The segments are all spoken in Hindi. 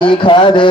खावे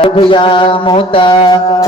बाहुव्यामुता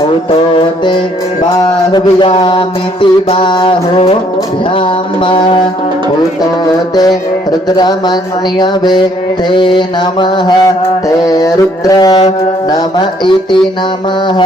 उतो ते बाहुव्यामिति बाहुव्याम उतो ते रुद्रमन्यवे ते नमः ते रुद्र नम इति नमः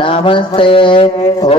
नमस्ते ॐ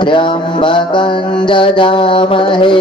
त्र्यम्बकं जजामहे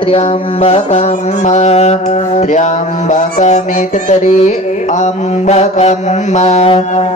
त्र्यम्बकं त्र्यम्बकमिति अम्बकं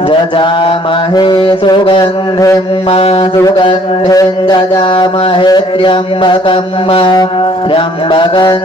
जजामहे सुगन्धिं जजामहे त्र्यम्बकं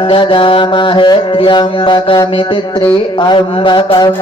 जजामहे त्र्यम्बकमिति त्र्यम्बकं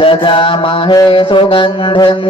जजामहे सुगन्धिं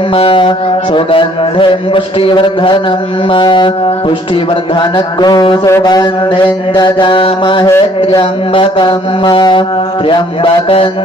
पुष्टिवर्धनगो सुगन्धिं जजामहे त्र्यम्बकं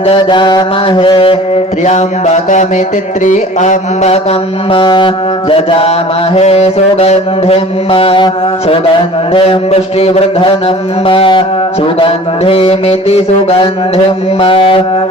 जजामहे त्र्यम्बकमिति त्र्यम्बकं जजामहे सुगन्धिं पुष्टिवर्धनं सुगन्धिमिति सुगन्धिं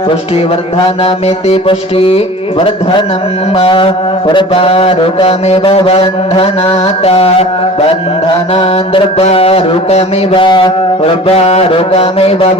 पुष्टिवर्धनमिति पुष्टिवर्धनं उर्वारुकमिव बन्धनाता बन्धनान्द्रवारुकमिव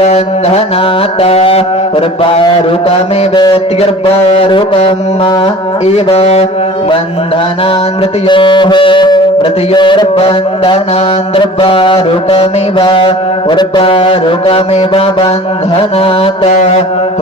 बन्धनाता उर्वारुकमिवेत्युर्वारुकम् इव बन्धनान् मृत्योर्बन्धनान्द्रवारुकमिव उर्वारुकमिव बन्धनात्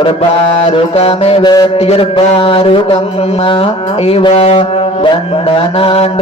उर्वारुकमिवेत्युर्वारुकम् इव बन्धनान्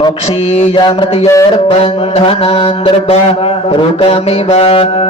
मोक्षीय मृत्योर्बन्धनान्द्रवारुकमिव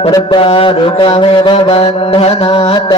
उर्वारुकमिव बन्धनात्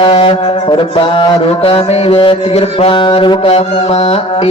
उर्वारुकमिवेत्युर्वारुकम्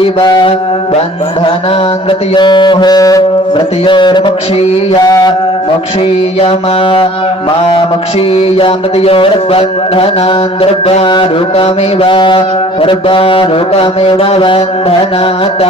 इव बन्धनान् मृत्योर्मुक्षीय मोक्षीय मृत्योर्बन्धनान्द्रवारुकमिव उर्वारुकमिव बन्धनात्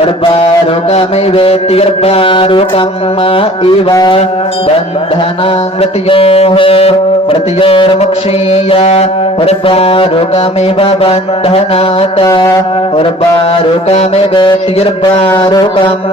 उर्वारुकमिवेत्युर्वारुकम् इव बन्धनान् मृत्योर्मुक्षीय उर्वारुकमिव बन्धनात् उर्वारुकमिवेत्युर्वारुकम्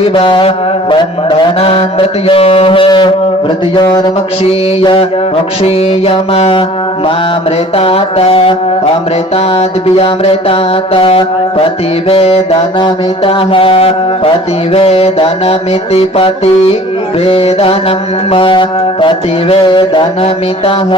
इव बन्धनान् मृत्योर्मुक्षीय मामृतात् अमृताद्व्यमृतात् पतिवेदनमितः पतिवेदनमिति पतिवेदनं पतिवेदनमितः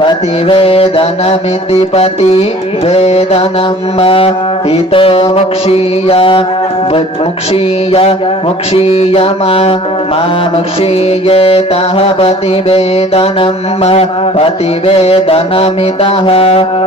पतिवेदनमिति पतिवेदनं इतो मुक्षीय मुक्षीयेतः पतिवेदनं पतिवेदनमितः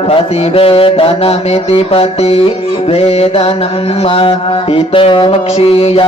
पतिवेदनमिति पतिवेदनं इतो मुक्षीय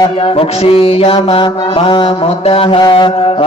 मामुतः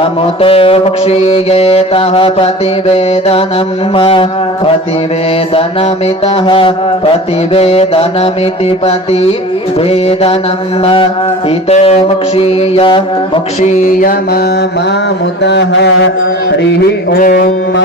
अमुतो मुक्षीयेतः पतिवेदनं पतिवेदनमितः पतिवेदनमिति पतिवेदनं इतो मुक्षीय मामुतः हरिः ॐ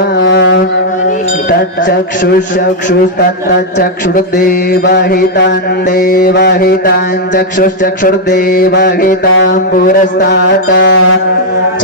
तच्चक्षुषक्षुस्तत्तचक्षुर्देवहितान् देवहितान् चक्षुश्चक्षुर्देवहितां पुरस्तात्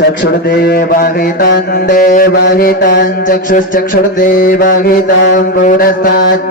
चक्षुर्देवहितान् देवहितान् चक्षुश्चक्षुर्देवहितां पुरस्तात्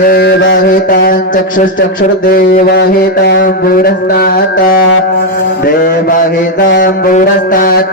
देवहितान् चक्षुश्चक्षुर्देवहितां पुरस्तात् देवहितां पुरस्तात्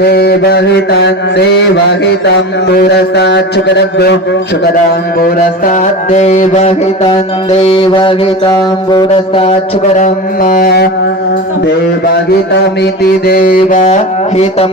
देवहितां पुरस्तात् पुरस्तात् शुकरग्रो शुकरां पुरस्तात् देवहितं पुरस्तात् शुकरं देवहितमिति देवहितं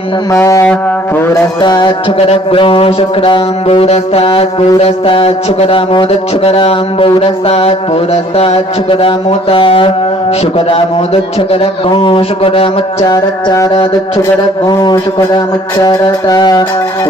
पुरस्तात् शुकरग्रो शुक्रां पुरस्तात् शुकरामोदच्छुकरां पुरस्तात् शुकरामोता शुकरामोदच्छुकरग्रो शुकरामुच्चारच्चारादच्छुकरग्रो शुकरामुच्चारता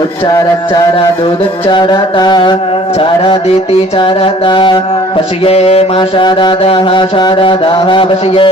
उच्चारच्चारादोदच्चारता चारादिति चारता पश्ये मा शारदाः पश्ये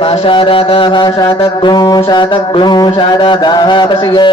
मा शारदाः शातग्रो शारदाः पश्ये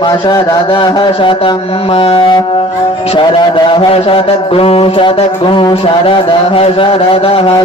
मा शारदाः शातं शारदाः शातग्रो शारदाः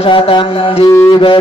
शातं जीवे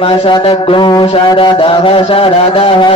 मा शातग्रो शारदाः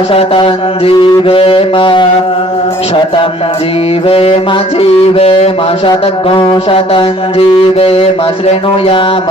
शातं जीवे मा शतं जीवे मा शतग्रो शतं जीवे मा श्रेणुयाम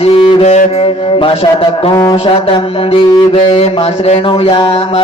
जीवे मा शतग्रो शतं जीवे मा श्रेणुयाम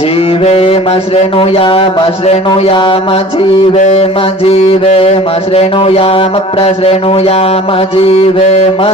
जीवे मा श्रेणुयाम जीवे मा श्रेणुयाम प्रश्रेणुयाम जीवे मा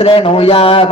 श्रेणुयाम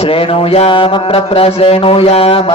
श्रेणुयाम प्रश्रेणुयाम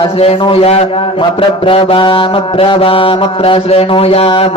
प्रब्रवाम प्रश्रेणुयाम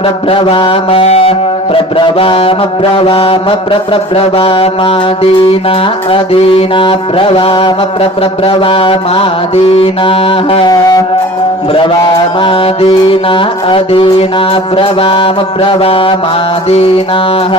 प्रब्रवाम अदीना ब्रवाम ब्रवामादीना अदीना ब्रवामादीनाः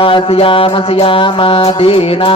श्यामादीना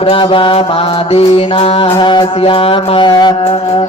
ब्रवामादीनाः श्याम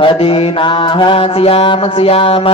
अदीनाः श्याम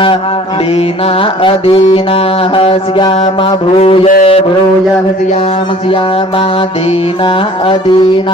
दीना अदीनाः श्याम भूय श्याम दीना अदीना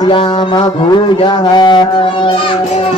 श्याम भूयः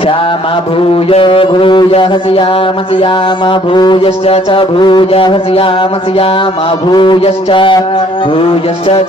श्याम भूयः श्याम भूयश्च च भूयः श्याम भूयश्च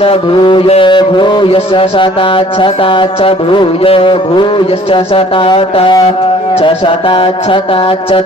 च भूयश्च शताच्छ भूयश्च शताच्छ च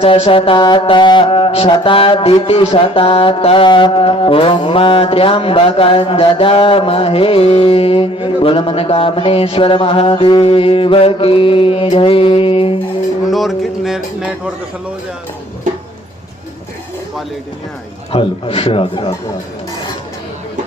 शतादिति शतात ओम त्र्यंबकं ददामहे। बोल मनोकामनेश्वर महादेव की जय। इंडोर की नेटवर्क स्लो जा क्वालिटी नहीं आई। हेलो राधे राधे।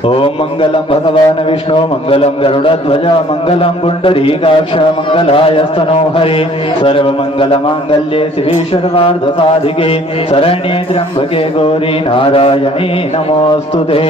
ओम मंगलम भगवान विष्णु मंगलम गरुड़ध्वज मंगलम पुंडरीकाक्ष मंगलायस्तनो हरे सर्वमंगल मांगल्ये शिवे सर्वार्थ साधिके शरण्ये त्र्यंबके गौरी नारायणी नमोस्तुते।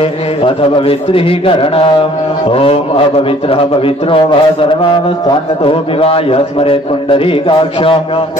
अथ पवित्रीकरणम् ओम अपवित्रः पवित्रो वा सर्वावस्थानगतो विवाय स्मरेत् पुंडरीकाक्ष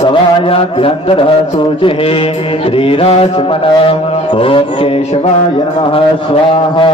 सवायाभ्यन्तरः शुचिः श्रीराचमनम् ओम केशवाय नमः स्वाहा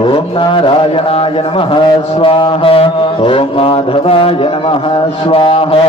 ओम नारायणाय नमः स्वाहा ओम माधवाय नमः स्वाहा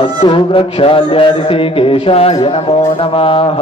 अस्तु वृक्षाल्य ऋषिकेशाय नमो नमः।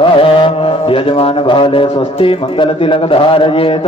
यजमान भाले स्वस्ति मंगल तिलक धारयेत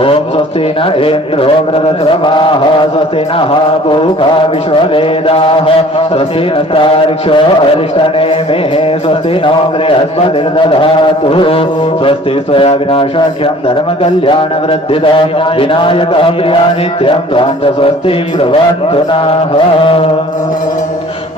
ओम स्वस्ति न इंद्रो वृतश्रवाः स्वस्ति नः पूषा विश्ववेदाः स्वस्ति नस्तार्क्ष्यो अरिष्टनेमिः स्वस्ति नो बृहस्पतिर्दधातु स्वस्ति स्वया विनाशाख्यं धर्म कल्याण वृद्धिदा विनायकः प्रिया नित्यं त्वां च स्वस्ति ब्रुवन्तु नः।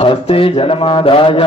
हस्ते जलमादाय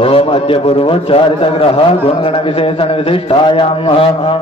ओम अद्य पूर्वोच्चारितग्रह गुणगण विशेषण विशिष्टायां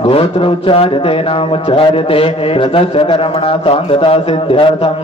गोत्र उच्चार्यते नाम उच्चार्यते कृतस्य कर्मणा सांगता सिद्ध्यर्थं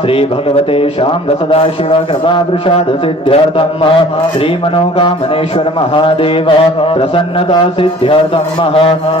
श्री भगवते शाम्ब सदाशिव कृपा प्रसाद सिद्ध्यर्थं श्री मनोकामनेश्वर महादेव प्रसन्नता सिद्ध्यर्थं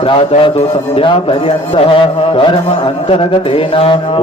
प्रातः तु संध्या पर्यन्तः कर्म अंतर्गतेन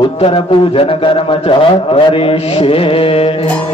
उत्तर पूजन कर्म च करिष्ये।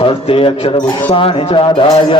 हस्ते अक्षर पुष्पाणि चादाय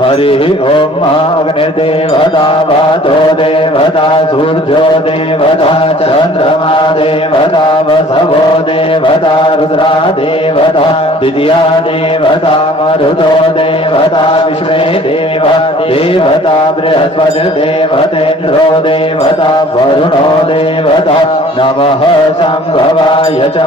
हरिः ओम अग्निर्देवता वातो देवता सूर्यो देवता चंद्रमा देवता वसवो देवता रुद्रा देवता द्वितीया देवता मरुतो देवता विश्वे देवता बृहस्पतिर्देवतेन्द्रो देवता वरुणो देवता नमः संभवाय च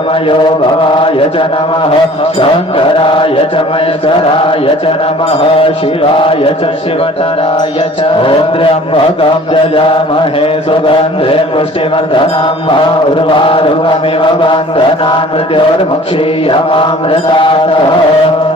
मयो भवाय च नमः शंकराय च महेश्वराय शिवाय च नमः शिवाय च शिवतराय च ॐ त्र्यम्बकं यजामहे सुगन्धे पुष्टिवर्धनम् उर्वारुकमिव बन्धनान् मृत्योर्मुक्षीयमामृतात्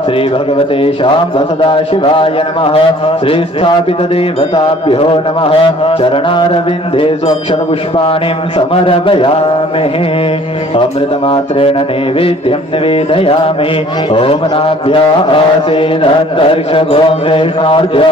श्री भगवते शाम्ब सदाशिवाय नमः श्री स्थापित देवताभ्यो नमः चरणारविन्दे स्वक्षरपुष्पाणिं समर्पयामि अमृतमात्रेण नैवेद्यं निवेदयामि ॐ नाभ्यासेदन्तरिक्षभो वैष्णोर्भ्यो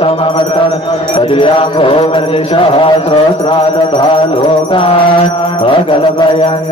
समवर्तन तद्व्यामो वर्दिशः श्रोत्रादधा लोकान् अकल्पयन्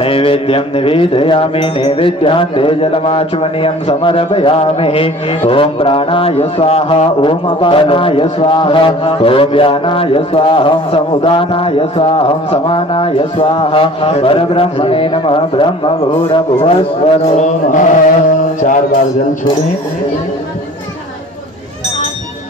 नैवेद्यं निवेदयामि नैवेद्यान्ते जलमाचमनीयं समर्पयामि ॐ प्राणाय स्वाहा ॐ अपानाय स्वाहा ॐ व्यानाय स्वाहा समुदानाय स्वाहा समानाय स्वाहा परब्रह्मणे नमः ब्रह्म भूरभुवस्वरो 4 बार जल छोड़ें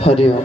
हरि ओम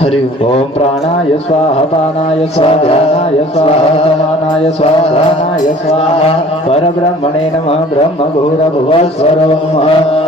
हरि ओम ॐ प्राणाय स्वाहा पानाय स्वाहा ध्यानाय स्वाहा समानाय स्वाहा प्राणाय स्वाहा परब्रह्मणे नमः ब्रह्म भूरभुवस्वरो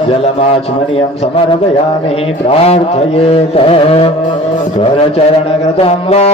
जलमाचमनीयं समर्पयामि प्रार्थयेत करचरणकृतं वा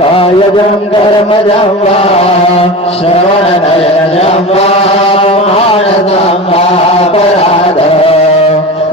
कायजं कर्मजं वा श्रवणनयनं वा मानसं वा पराध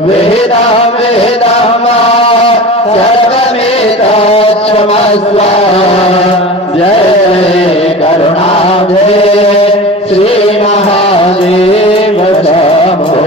वेदां वा सर्वमेतत्क्षमस्व जय करुणाब्धे श्रीमहादेव शम्भो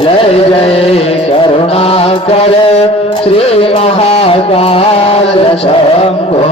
जय जय करुणाकर श्रीमहाकाल शम्भो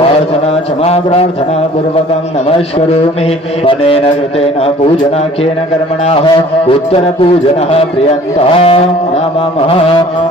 प्रार्थना क्षमा प्रार्थना पूर्वकं नमस्करोमि अनेन कृतेन पूजनाख्येन कर्मणः उत्तर पूजनः प्रियन्तां नमः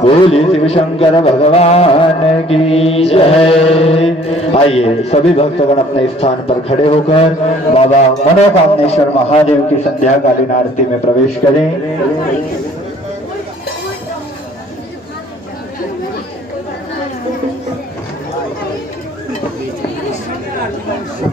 बोले शिव शंकर भगवान की जय। आइए सभी भक्तगण अपने स्थान पर खड़े होकर बाबा मनोकामनेश्वर महादेव की संध्याकालीन आरती में प्रवेश करें।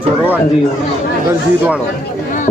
छोड़ो दलजीत वालों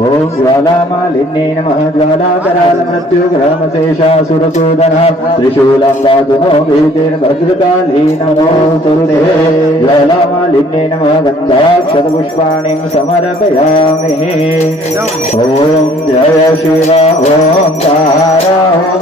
ओम ज्वालामालिन्ये नमः ज्वालाकराल मृत्युग्रहमशेषासुरसूदनः त्रिशूलं दातुनो भीतिर्भद्रकाली नमो सुरदे ज्वालामालिन्ये नमः गन्धाक्षतपुष्पाणिं समर्पयामि ओम जय शिव ओंकार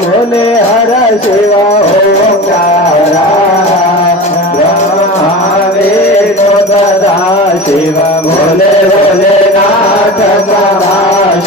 भोले हर शिव ओंकार सदा शिव भोले भोलेनाथ सदा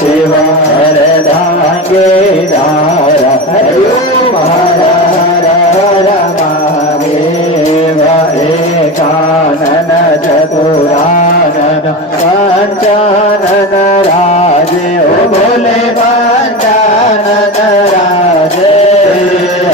शिव हरदांगे दारा हरि ओम हर हर हर महादेव एकानन चतुरानन पंचानन राजे ओ भोले पंचानन राजे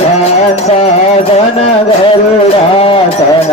हंसासन गरुडासन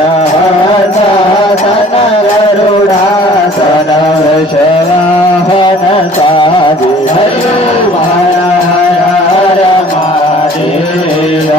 गरुडासन शवाहन साधि हरि ओम हर हर हर महादेव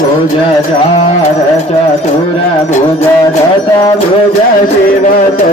भुज चार चतुर भुज रस भुज शिव तो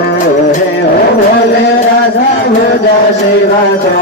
हे ओ भोले रस भुज शिव तो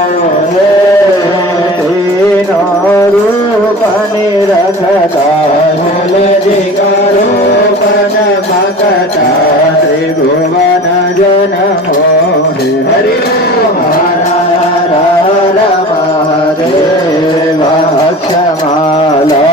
हे तीनों रूप निरखता भोले जी का रूप नमकता त्रिभुवन जन मोहे हरि ओम हर हर हर महादेव अक्षमाला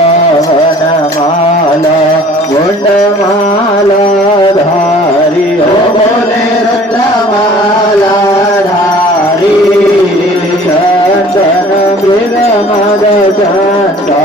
वनमाला गुंडमाला धारी ओ भोले रुद्रमाला धारी चंदन मृग मद चंदा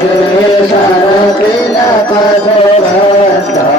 केशर तिलक सुगंधा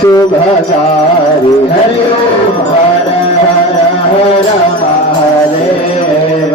शुभकारी हरि ओम हर हर हर महादेव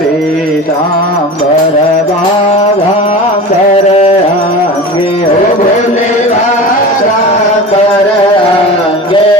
पीताम्बर बाघाम्बर अंगे ओ भोले बाघाम्बर अंगे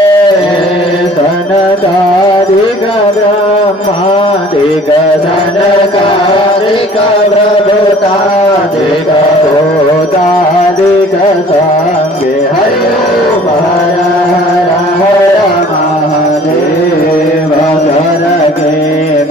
सनकारिक ब्रह्मादिक सनकारिक प्रभुतादिक भूतादिक संगे हरि ओम हर हर हर महादेव घर के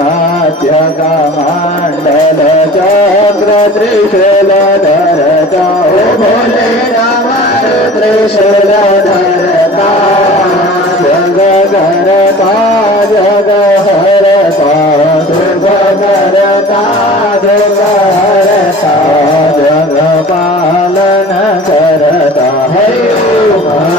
मात्य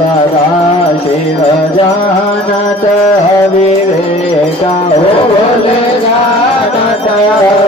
सदा शिव जानत विवेका हो बोले जानत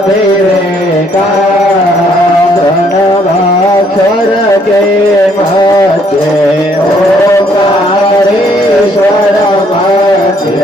विवेका प्रणवाक्षर के मध्य ओंकारेश्वर मध्य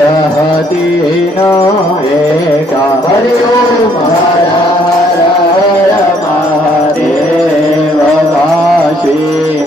यह तीनों एका हरि ओम हर हर हर महादेव काशी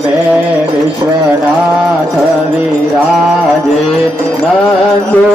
में विश्वनाथ विराजे नंदो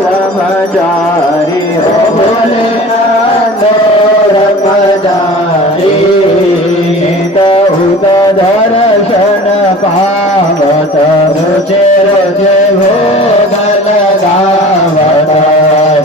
ब्रह्मचारी हो बोले नंदो ब्रह्मचारी तहुत दर्शन पावत रुचे रुचे भोग लगावत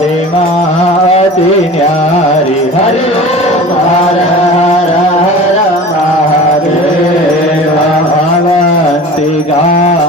हिमाति न्यारी हरि ओम हर हर हर महादेव भगवन्तिका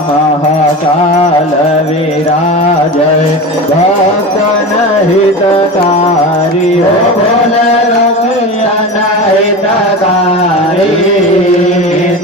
महाकाल विराजय भक्तन हितकारी हो बोले रमयन हितकारी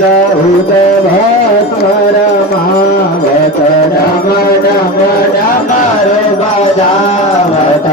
तहुत भस्कर मावत नम नम नमरु बजावत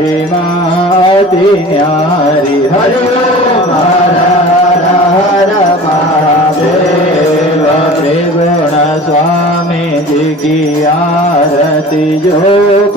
हिमाति न्यारी हरि ओम हर हर हर महादेव त्रिगुण स्वामी जी की आरती जो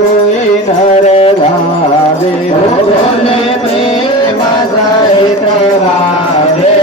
कोई नर गावे हो बोले प्रेम सहित गावे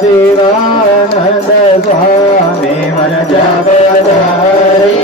शिवानंद स्वामी मन जप हरि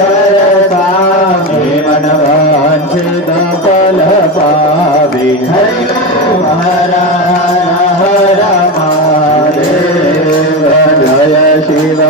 हर स्वामी मन वांछित फल पावे हरि ओम हर हर महादेव जय शिव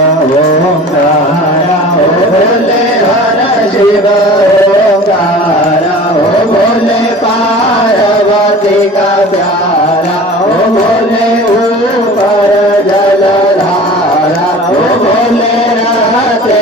ओंकार हो बोले हर शिव ओंकार हो बोले पार्वती का प्यारा हो बोले ऊपर जलधारा हो बोले रहते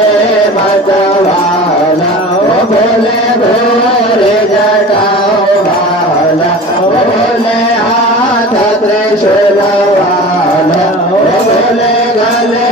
मतवाला हो बोले भोरे जटाओ वाला हो बोले हाथ त्रिशूल वाला हो बोले गले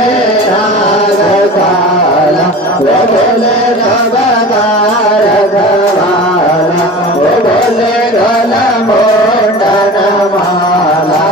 नाग काला हो बोले नवकार वाला हो बोले गल मोंडन माला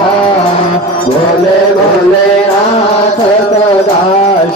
बोले बोले नाथ सदा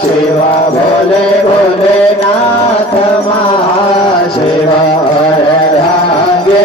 शिवा बोले बोले नाथ महाशिवा हर रागे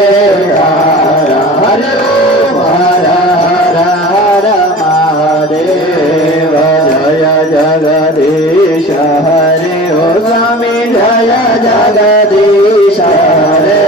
हरि ओम हर हर हर महादेव जय जगदीश हरे ओ स्वामी जय जगदीश हरे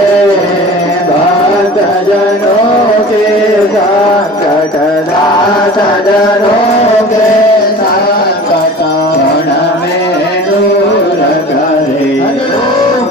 भक्त जनों के संकट दास जनों के संकट क्षण में दूर करे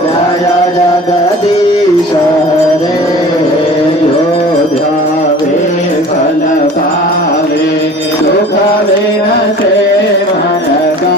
जय जगदीश हरे जो ध्यावे फल पावे सुख बिना से मन का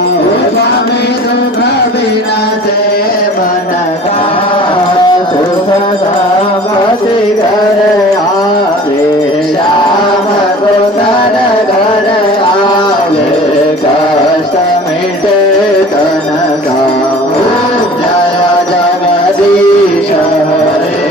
स्वामी सुख बिना से मन का सुख सामति घर आवे श्याम को तन घर आवे कष्ट मिटे तन का जय जगदीश हरे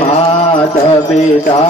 मात पिता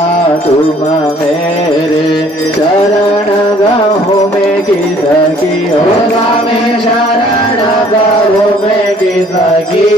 तुम मेरे शरण गहूँ में किसकी हो स्वामी शरण गहूँ में किसकी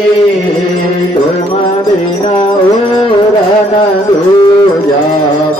तुम बिना और न दूजा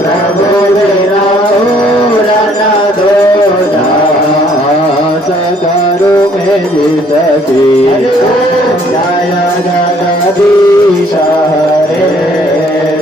प्रभु बिना और न दूजा सकरु में जिसकी जय जगदीश हरे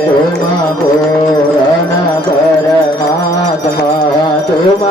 तुम पूर्ण परमात्मा तुम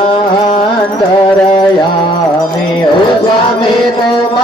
अंतरयामी ओ स्वामी तुम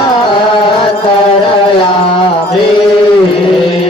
अंतरयामी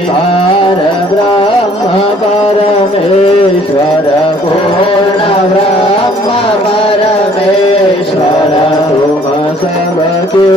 पार ब्रह्म परमेश्वर पूर्ण ब्रह्म परमेश्वर तुम सबके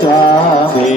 स्वामी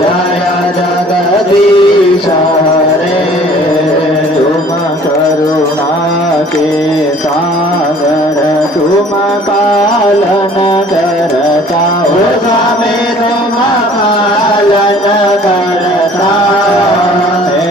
जय जगदीश हरे तुम करुणा के सागर तुम तुम पालन करता हो स्वामी तुम पालन करता हे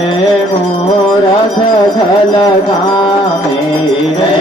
मूरख खल कामी हे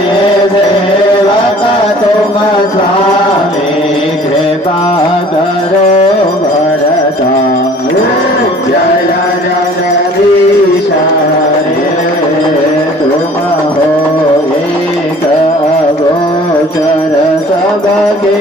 सेवक तुम स्वामी कृपा करो भरता जय जगदीश हरे तुम हो एक अगोचर सबके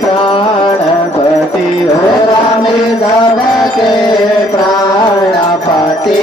प्राणपति हो रामे सबके प्राणपति